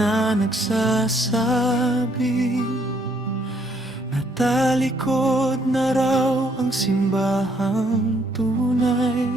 na nagsasabing natalikod na raw ang simbahang tunay.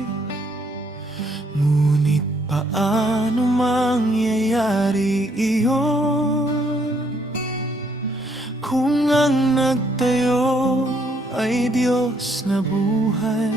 Ngunit paano mangyayari iyon kung ang nagtayo ay Diyos na buhay?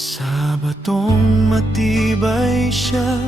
Sa batong matibay siya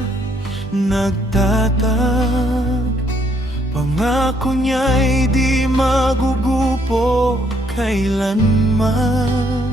nagtatag, pangako niya'y di magugupo kailanman.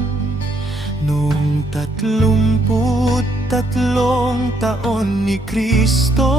Noong 33 taon ni Kristo,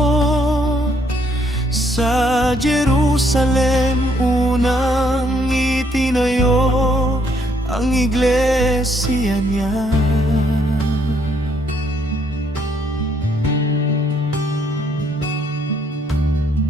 sa Jerusalem unang itinayo ang iglesia niya.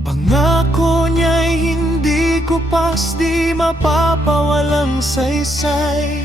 Pangako niya'y hindi kupas, di mapapawalang saysay.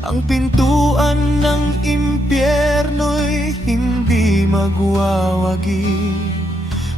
Ang pintuan ng impyerno'y hindi magwawagi.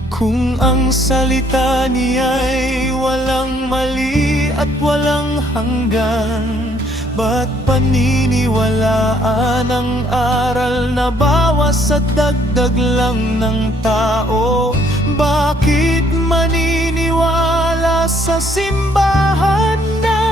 Kung ang salita niya'y walang mali at walang hanggan, ba't paniniwalaan ang aral na bawas at dagdag lang ng tao? Bakit maniniwala sa simbahan na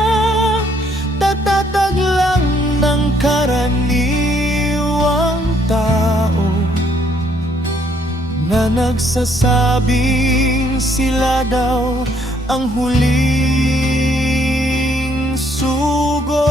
tatatag lang ng karaniwang tao, na nagsasabing sila daw ang huling sugo?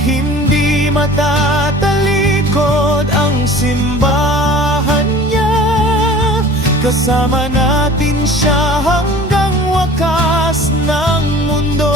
Hindi matatalikod ang simbahan niya, kasama natin siya hanggang wakas ng mundo.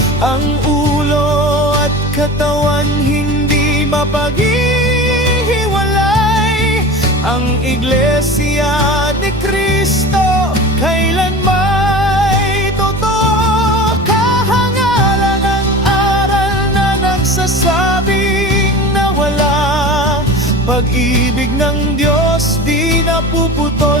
Ang ulo at katawan hindi mapaghihiwalay. Ang iglesia ni Kristo kailanmay totoo. Kahangalan ang aral na nagsasabing na wala pag-ibig ng Diyos, di napuputol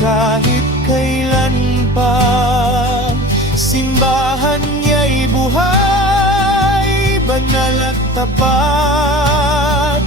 kahit kailan pa. Simbahan niya'y buhay, banal at tapat,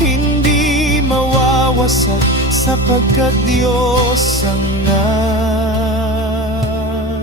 hindi mawawasak sapagkat Diyos ang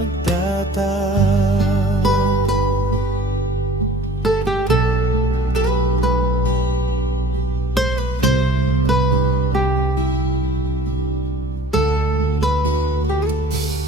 nagtatag.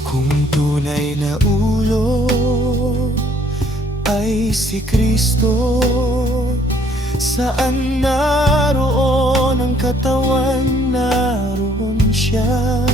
Kung tunay na ulo ay si Kristo, saan naroon ang katawan, naroon siya.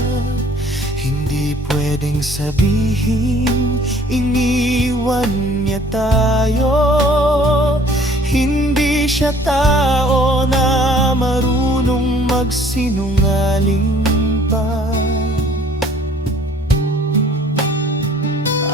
Hindi pwedeng sabihin iniwan niya tayo. Hindi siya tao na marunong magsinungaling pa.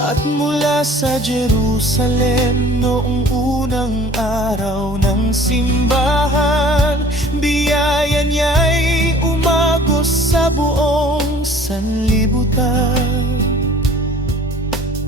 At mula sa Jerusalem noong unang araw ng simbahan, biyaya niya'y umagos sa buong sanlibutan.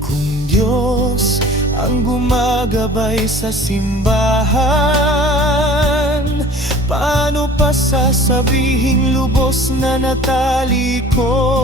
Kung Diyos ang gumagabay sa simbahan, paano pa sasabihin lubos na natalikod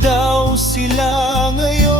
daw sila ngayon?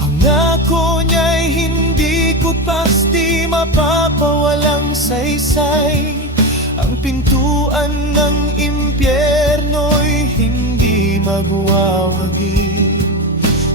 Pangako niya'y hindi kutas, di mapapawalang saysay. Ang pintuan ng impyerno'y hindi magwawagi.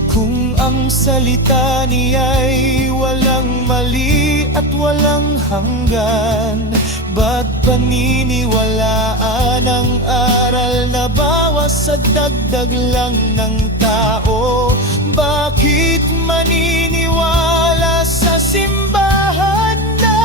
Kung ang salita niya'y walang mali at walang hanggan, ba't paniniwalaan ang aral na bawas at dagdag lang ng tao? Bakit maniniwala sa simbahan na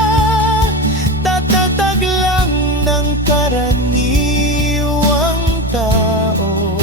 tatatag lang ng karaniwang tao,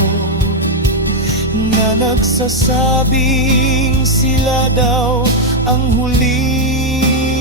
na nagsasabing sila daw ang huling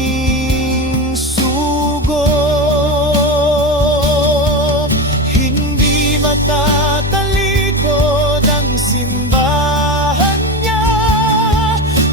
sugo. Hindi matatalikod ang simbahan niya,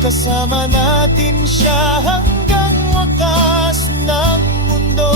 kasama natin siya hanggang wakas ng mundo.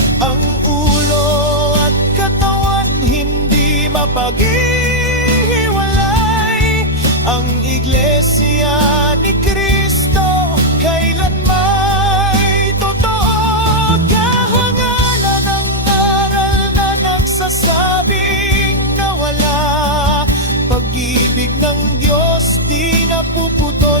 Ang ulo at katawan hindi mapaghihiwalay. Ang Iglesia ni Cristo kailanmay totoo. Kahangalan ng aral na nagsasabing nawala. Pag-ibig ng Diyos di napuputol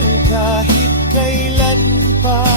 kahit kailan pa.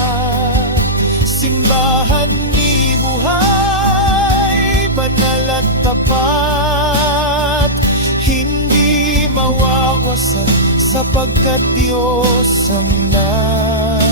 Simbahan ni buhay, banal at tapat, hindi mawawasak sapagkat Diyos ang nagtatag.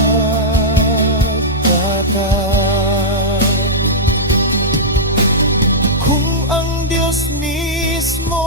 Kung ang Diyos mismo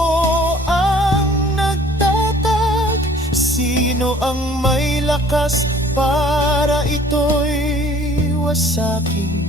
ang nagtatag, sino ang may lakas para ito'y wasakin?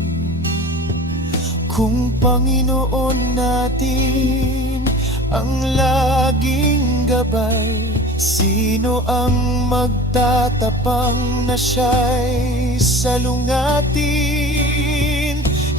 Kung Panginoon natin ang laging gabay, sino ang magtatapang na siya'y salungatin?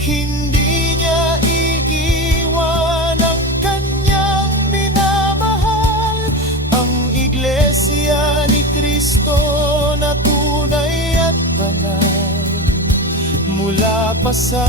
Hindi niya iiwan ang kanyang minamahal. Ang Iglesia ni Cristo na tunay at banal. Mula pa sa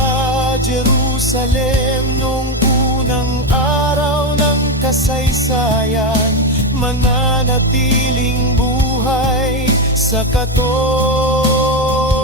Jerusalem nung unang araw ng kasaysayan, mananatiling buhay sa katotohanan.